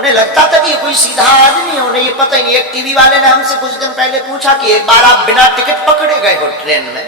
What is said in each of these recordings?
उन्हें लगता था कि ये कोई सीधा आदमी है, उन्हें ये पता ही नहीं। एक टीवी वाले ने हमसे कुछ दिन पहले पूछा कि एक बार आप बिना टिकट पकड़े गए हो ट्रेन में।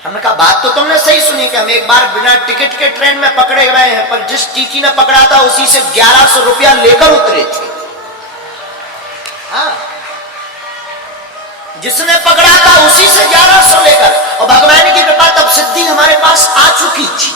हमने कहा बात तो तुमने सही सुनी कि हम एक बार बिना टिकट के ट्रेन में पकड़े गए हैं, पर जिस टीटी ने पकड़ा था उसी से 1100 रुपया लेकर उतरे थे। हाँ, जिसने पकड़ा था उसी से 1100 लेकर, और भगवान की कृपा तब सिद्धि हमारे पास आ चुकी थी।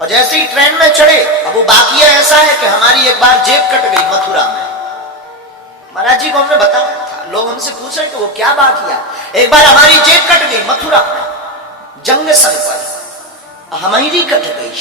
और जैसे ही ट्रेन में चढ़े, अब वो बाकिया ऐसा है कि हमारी एक बार जेब कट गई मथुरा में। महाराज जी को हमने बताया था, लोग हमसे पूछ रहे थे वो क्या बाकिया। एक बार हमारी जेब कट गई मथुरा में जंक्शन पर, हमारी कट गई।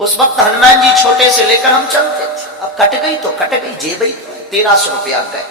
उस वक्त हनुमान जी छोटे से लेकर हम चलते थे। अब कट गई तो कट गई, जेब ही 1300 रुपया गए।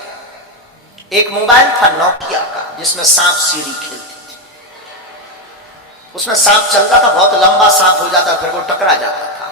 एक मोबाइल था नोकिया का जिसमें सांप सीढ़ी खेलते थे। उसमें सांप चलता था, बहुत लंबा सांप हो जाता, फिर वो टकरा जाता था।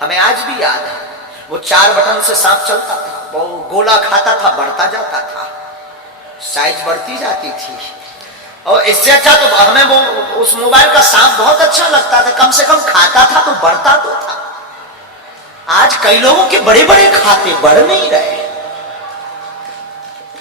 हमें आज भी याद है, वो 4 बटन से सांप चलता था, वो गोला खाता था, बढ़ता जाता था, साइज बढ़ती जाती थी। और इससे अच्छा तो हमें वो उस मोबाइल का सांप बहुत अच्छा लगता था, कम से कम खाता था तो बढ़ता तो था। आज कई लोगों के बड़े बड़े खाते बढ़ नहीं रहे,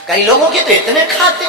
कई लोगों के तो इतने खाते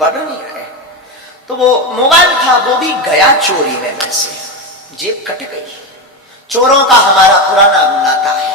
बढ़ नहीं रहे। तो वो मोबाइल था, वो भी गया चोरी में से, जेब कट गई। चोरों का हमारा पुराना नाता है।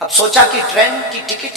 अब सोचा कि ट्रेन की टिकट,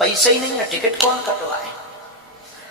पैसे ही नहीं है, टिकट कौन कटवाए।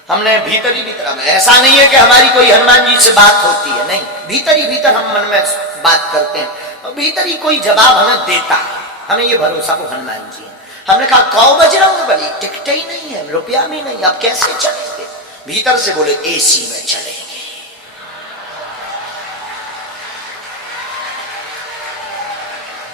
हमने भीतर ही भीतर, ऐसा नहीं है कि हमारी कोई हनुमान जी से बात होती है, नहीं, भीतर ही भीतर हम मन में बात करते हैं और भीतर ही कोई जवाब हमें देता है। हमें ये भरोसा वो हनुमान जी है। हमने कहा कौ बजरंग बली, टिकट ही नहीं है, रुपया भी नहीं, अब कैसे चलेंगे। भीतर से बोले एसी में चलेंगे।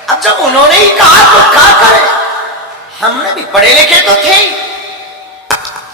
अब जब उन्होंने ही कहा तो क्या करें, हमने भी पढ़े लिखे तो थे।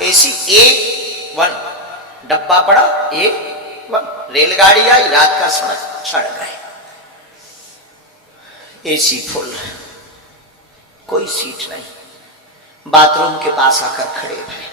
एसी A1 डब्बा पड़ा, A1 रेलगाड़ी आई, रात का समय, चढ़ गए। एसी फुल, कोई सीट नहीं, बाथरूम के पास आकर खड़े भरे।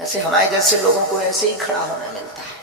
ऐसे हमारे जैसे लोगों को ऐसे ही खड़ा होना मिलता है,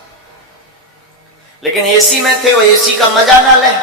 लेकिन एसी में थे, वो एसी का मजा ना ले।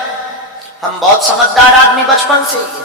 हम बहुत समझदार आदमी बचपन से ही,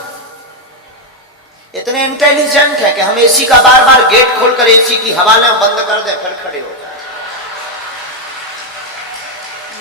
इतने इंटेलिजेंट है कि हम एसी का बार बार गेट खोलकर एसी की हवा में बंद कर दे, फिर खड़े हो जाए।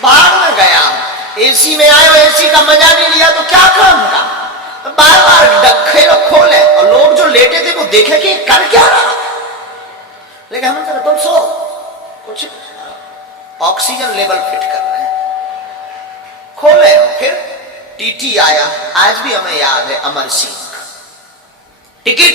बाहर में गया, एसी में आए, एसी का मजा नहीं लिया तो क्या काम का, बार बार डक्के खोले और लोग जो लेटे थे वो देखे कि कर क्या रहा। लेकिन हम कहा तुम सो, कुछ ऑक्सीजन लेवल फिट कर रहे हैं। खोले, फिर टीटी आया, आज भी हमें याद है, अमर सिंह, टिकट।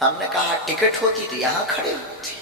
हमने कहा टिकट होती तो यहां खड़े होते,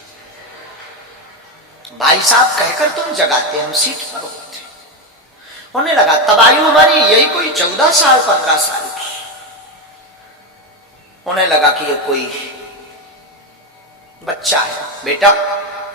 भाई साहब कहकर तुम जगाते, हम सीट पर होते। होने लगा, तब आयु हमारी यही कोई 14 साल 15 साल की। होने लगा कि ये कोई बच्चा है, बेटा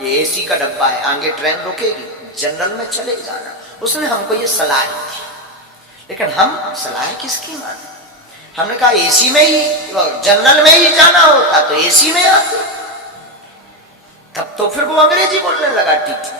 ये एसी का डब्बा है, आगे ट्रेन रुकेगी, जनरल में चले जाना। उसने हमको ये सलाह दी, लेकिन हम सलाह किसकी माने। हमने कहा एसी में ही, जनरल में ही जाना होता तो एसी में आते। तब तो फिर वो अंग्रेजी बोलने लगा, टीटी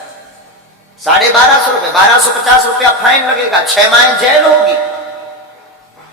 1250 रुपए, 1250 रुपया फाइन लगेगा, 6 माह जेल होगी,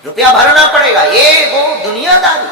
रुपया भरना पड़ेगा, ये वो दुनियादारी।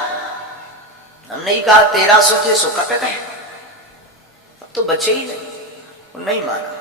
हमने ही कहा 1300 थे सो कट गए, अब तो बचे ही नहीं। नहीं माना,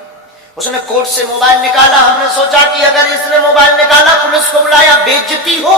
उसने कोर्ट से मोबाइल निकाला। हमने सोचा कि अगर इसने मोबाइल निकाला, पुलिस को बुलाया, बेइज्जती हो।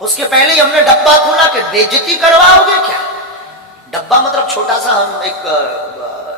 उसके पहले ही हमने डब्बा खोला कि बेइज्जती करवाओगे क्या। डब्बा मतलब छोटा सा, हम एक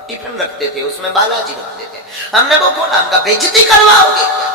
टिफिन रखते थे, उसमें बालाजी रखते थे। हमने वो खोला, हमका बेइज्जती करवाओगे क्या।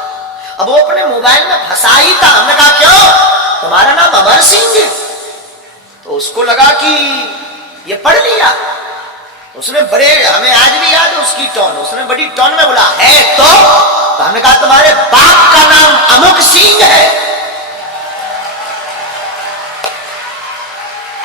अब वो अपने मोबाइल में फंसा ही था। हमने कहा क्यों, तुम्हारा नाम अमर सिंह है। तो उसको लगा कि ये पढ़ लिया। उसने बड़े, हमें आज भी याद है उसकी टोन, उसने बड़ी टोन में बोला है तो हमने कहा तुम्हारे बाप का नाम अमुक सिंह है।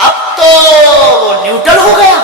अब तो वो न्यूट्रल हो गया।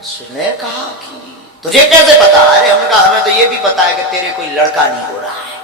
उसने कहा कि तुझे कैसे पता। अरे हमने कहा हमें तो ये भी पता है कि तेरे कोई लड़का नहीं हो रहा है,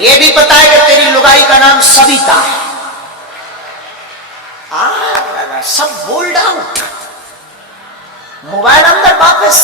ये भी पता है कि तेरी लुगाई का नाम सविता है। सब बोल्ड आउट, मोबाइल अंदर वापस।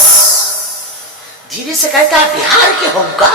धीरे से कहता है बिहार के होगा।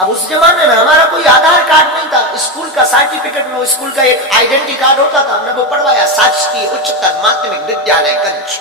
अब उस जमाने में हमारा कोई आधार कार्ड नहीं था, स्कूल का सर्टिफिकेट में स्कूल का एक आइडेंटिटी कार्ड होता था, हमने वो पढ़वाया। शासकीय उच्चतर माध्यमिक विद्यालय गंज,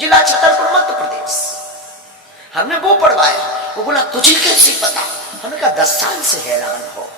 जिला छतरपुर, मध्य प्रदेश। हमने वो पढ़वाया। वो बोला तुझे कैसे पता? हमने कहा 10 साल से हैरान हो,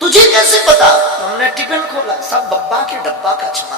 तुझे कैसे पता? हमने टिफिन खोला, सब बब्बा के डब्बा का चमक।